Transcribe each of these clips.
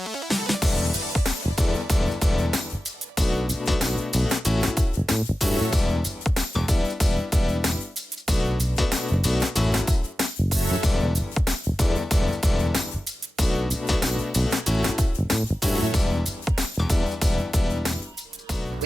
We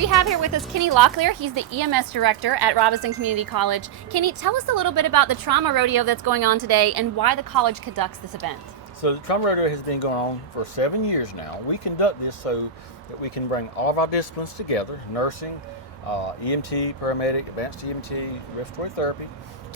have here with us Kenny Locklear. He's the EMS director at Robinson Community College. Kenny, tell us a little bit about the trauma rodeo that's going on today and why the college conducts this event. So the trauma rodeo has been going on for 7 years now. We conduct this so that we can bring all of our disciplines together: nursing, EMT, paramedic, advanced EMT, respiratory therapy,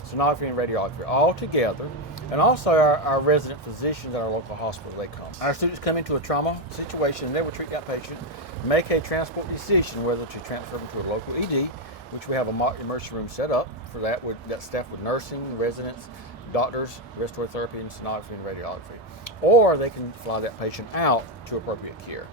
sonography, and radiography, all together. And also our resident physicians at our local hospital, they come. Our students come into a trauma situation and they will treat that patient, make a transport decision whether to transfer them to a local ED, which we have a mock emergency room set up for that, with that staff with nursing, residents, doctors, respiratory therapy, and sonography and radiography. Or they can fly that patient out to appropriate care.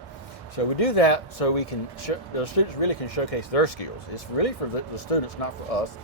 So we do that so we can, the students really can showcase their skills. It's really for the students, not for us.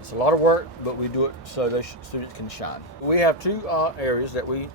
It's a lot of work, but we do it so the students can shine. We have two areas that we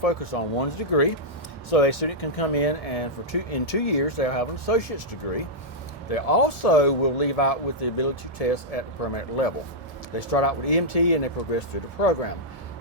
focus on. One's degree, so a student can come in and in 2 years they'll have an associate's degree. They also will leave out with the ability to test at the paramedic level. They start out with EMT and they progress through the program.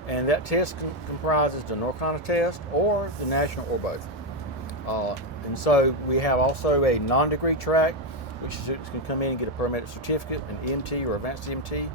And that test comprises the North Carolina test or the national or both. And so we have also a non-degree track, which students can come in and get a paramedic certificate, an EMT or advanced EMT,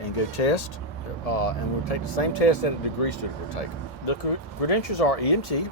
and go test. And we'll take the same test that a degree student will take. The credentials are EMT,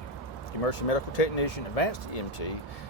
emergency medical technician, advanced EMT,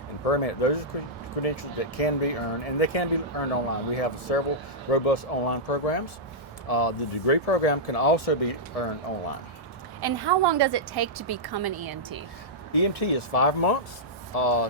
and paramedic. Those are credentials that can be earned, and they can be earned online. We have several robust online programs. The degree program can also be earned online. And how long does it take to become an EMT? EMT is 5 months. A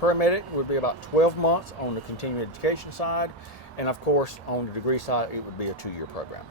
paramedic would be about 12 months on the continuing education side, and of course on the degree side it would be a 2-year program.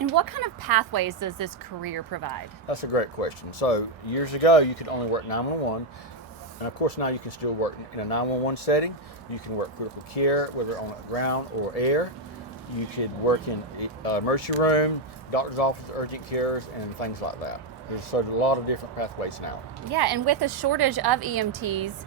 And what kind of pathways does this career provide? That's a great question. So years ago you could only work 911, and of course now you can still work in a 911 setting. You can work critical care, whether on the ground or air. You could work in emergency room, doctor's office, urgent cares, and things like that. There's a lot of different pathways now. Yeah, and with a shortage of EMTs,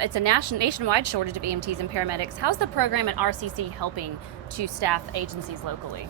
it's a nationwide shortage of EMTs and paramedics. How's the program at RCC helping to staff agencies locally?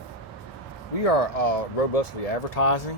We are robustly advertising.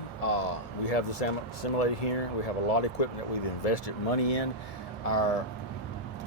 We have the simulator here. We have a lot of equipment that we've invested money in. Our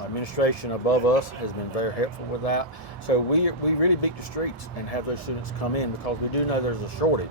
administration above us has been very helpful with that. So we really beat the streets and have those students come in because we do know there's a shortage.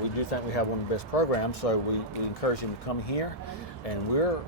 We do think we have one of the best programs, so we encourage them to come here, and we're,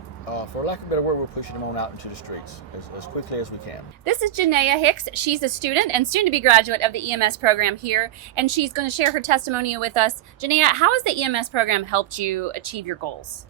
for lack of a better word, we're pushing them on out into the streets as quickly as we can. This is Janaea Hicks. She's a student and soon-to-be graduate of the EMS program here, and she's going to share her testimonial with us. Janaea, how has the EMS program helped you achieve your goals?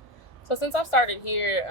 So since I've started here,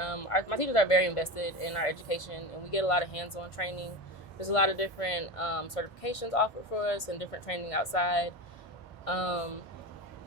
my teachers are very invested in our education, and we get a lot of hands-on training. There's a lot of different certifications offered for us and different training outside.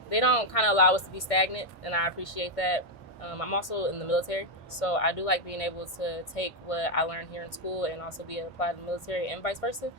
They don't kind of allow us to be stagnant, and I appreciate that. I'm also in the military, so I do like being able to take what I learned here in school and also be able to apply to the military and vice versa.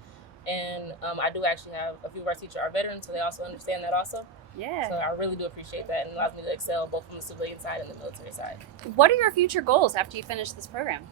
And I do actually have a few of our teachers are veterans, so they also understand that also. Yeah. So I really do appreciate that, and it allows me to excel both from the civilian side and the military side. What are your future goals after you finish this program?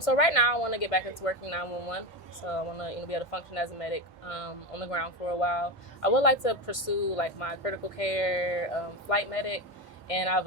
So right now I want to get back into working 911. So I want to be able to function as a medic on the ground for a while. I would like to pursue like my critical care, flight medic, and I've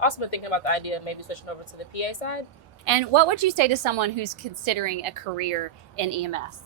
also been thinking about the idea of maybe switching over to the PA side. And what would you say to someone who's considering a career in EMS?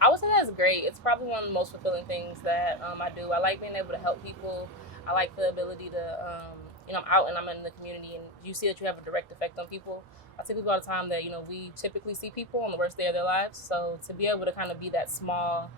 I would say that's great. It's probably one of the most fulfilling things that I do. I like being able to help people. I like the ability to, I'm out and I'm in the community and you see that you have a direct effect on people. I tell people all the time that, we typically see people on the worst day of their lives. So to be able to kind of be that small,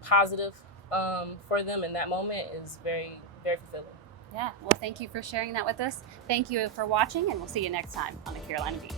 positive for them in that moment is very, very fulfilling. Yeah, well, thank you for sharing that with us. Thank you for watching, and we'll see you next time on the Carolina Beat.